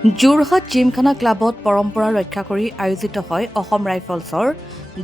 যোৰহাট জিমখানা ক্লাবত পৰম্পৰা ৰক্ষা কৰি আয়োজিত হয় অসম ৰাইফলছৰ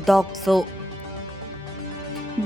ডগ শ্ব'।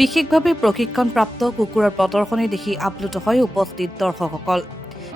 বিশেষভাৱে প্ৰশিক্ষণপ্ৰাপ্ত কুকুৰৰ প্ৰদৰ্শনী দেখি আপ্লুত হয় উপস্থিত দৰ্শকসকল।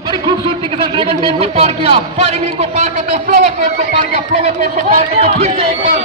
बड़ी खूबसूरती के साथ ड्रैगन टेन को पार किया, फायरिंग रिंग को पार करते फ्लावर कोर्ट को पार किया, फ्लावर कोर्ट को पार करते फिर से एक बार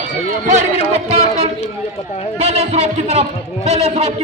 फायरिंग रिंग को पार कर बैलेंस रोड की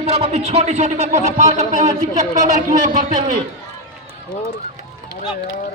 तरफ अपनी छोटी छोटी कदमों से पार करते हुए चिकचक टनल की ओर बढ़ते हुए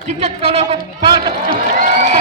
चिकचक टनल को पार करते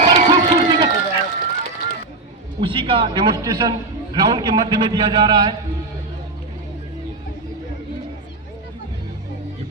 बड़ी खूबसूरती के उसी का डेमोन्स्ट्रेशन ग्राउंड के मध्य में दिया जा रहा है।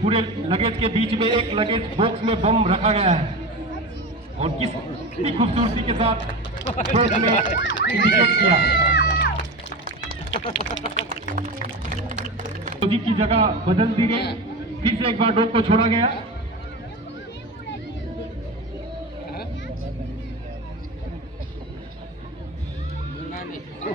पूरे लगेज के बीच में एक लगेज बॉक्स में बम रखा गया है और कितनी खूबसूरती के साथ बॉक्स में इंडिकेट किया। डॉगी की जगह बदल दी गई, फिर से एक बार डॉग को छोड़ा गया।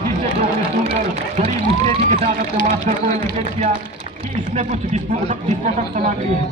फिर से डॉग ने सुनकर बड़ी मुस्तैदी के साथ अपने मास्टर को इंडिकेट किया कि इसमें कुछ विस्फोटक सामग्री है।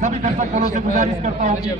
सभी दर्शक बलों से गुजारिश करता हूँ कि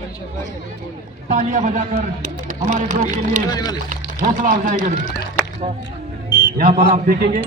तालियां बजाकर हमारे डॉग के लिए हौसला अफजाई करें। यहाँ पर आप देखेंगे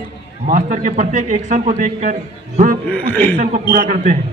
मास्टर के प्रत्येक एक्शन को देखकर डॉग उस एक्शन को पूरा करते हैं।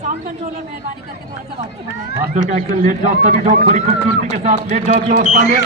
साउंड कंट्रोलर मेहरबानी करके थोड़ा सा बात बनाएं। मास्टर का एक्शन लेट जाओ, सभी डॉग बड़ी खूबसूरती के साथ लेट जाओ की अवस्था में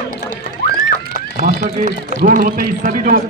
मास्टर के रोल होते ही सभी लोग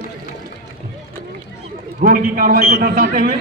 रोल की कार्रवाई को दर्शाते हुए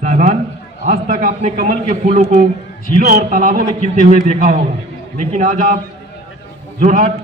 साहबान, आज तक आपने कमल के फूलों को झीलों और तालाबों में खिलते हुए देखा होगा, लेकिन आज आप जोरहाट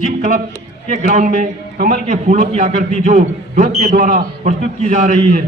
जिम क्लब के ग्राउंड में कमल के फूलों की आकृति जो डॉग के द्वारा प्रस्तुत की जा रही है,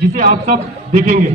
जिसे आप सब देखेंगे।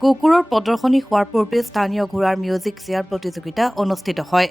কুকুৰৰ প্ৰদৰ্শনী হোৱাৰ পূৰ্বে স্থানীয় ঘোঁৰাৰ মিউজিক চেয়াৰ প্ৰতিযোগিতা অনুষ্ঠিত হয়।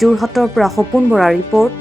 যোৰহাটৰ পৰা সপোন বৰাৰ ৰিপৰ্ট,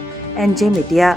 NJ মিডিয়া।